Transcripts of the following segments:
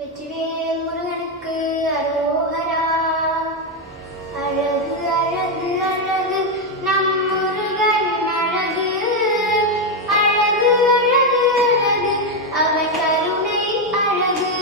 வெற்றிவேல் முருகனுக்கு அரோகரா. அழகு அழகு அழகு நம் முருகன் அழகு. அழகு அழகு அழகு அவன் கருணை அழகு.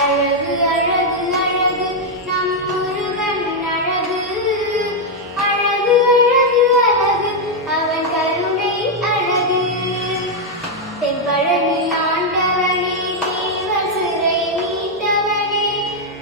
அழகு அழகு அழகு நம் முருகன் அழகு. அழகு அழகு அழகு அவன் கருணை அழகு. தென்பழனி ஆண்டவனே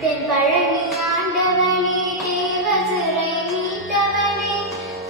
தென்பழனி ஆண்டவனே தேவசிறை மீட்டவனே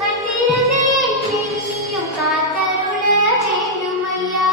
கண்டிரது என்றும் காத்தருள வேண்டும் ஐயா.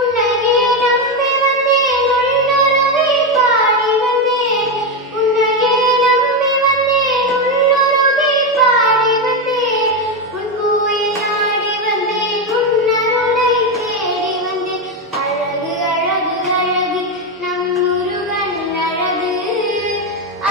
உன்னையே நம்பி வந்தேன் உள்ளுருகி பாடி வந்தேன். உன்னையே நம்பி வந்தேன் உள்ளுருகி பாடி வந்தேன். உன் கோயில் நாடி வந்தேன் உன் அருளை தேடி வந்தேன். அழகு அழகு அழகு நம் முருகன் அழகு.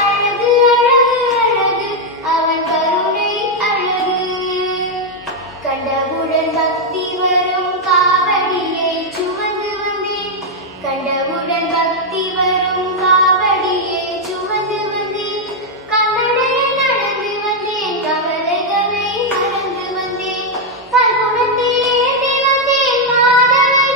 அழகு அழகு அழகு அவன் கருணை அழகு. கண்டவுடன் பக்தி வரும் காவடியை சுமந்து வந்தேன். கண்டவுடன் பக்தி வரும்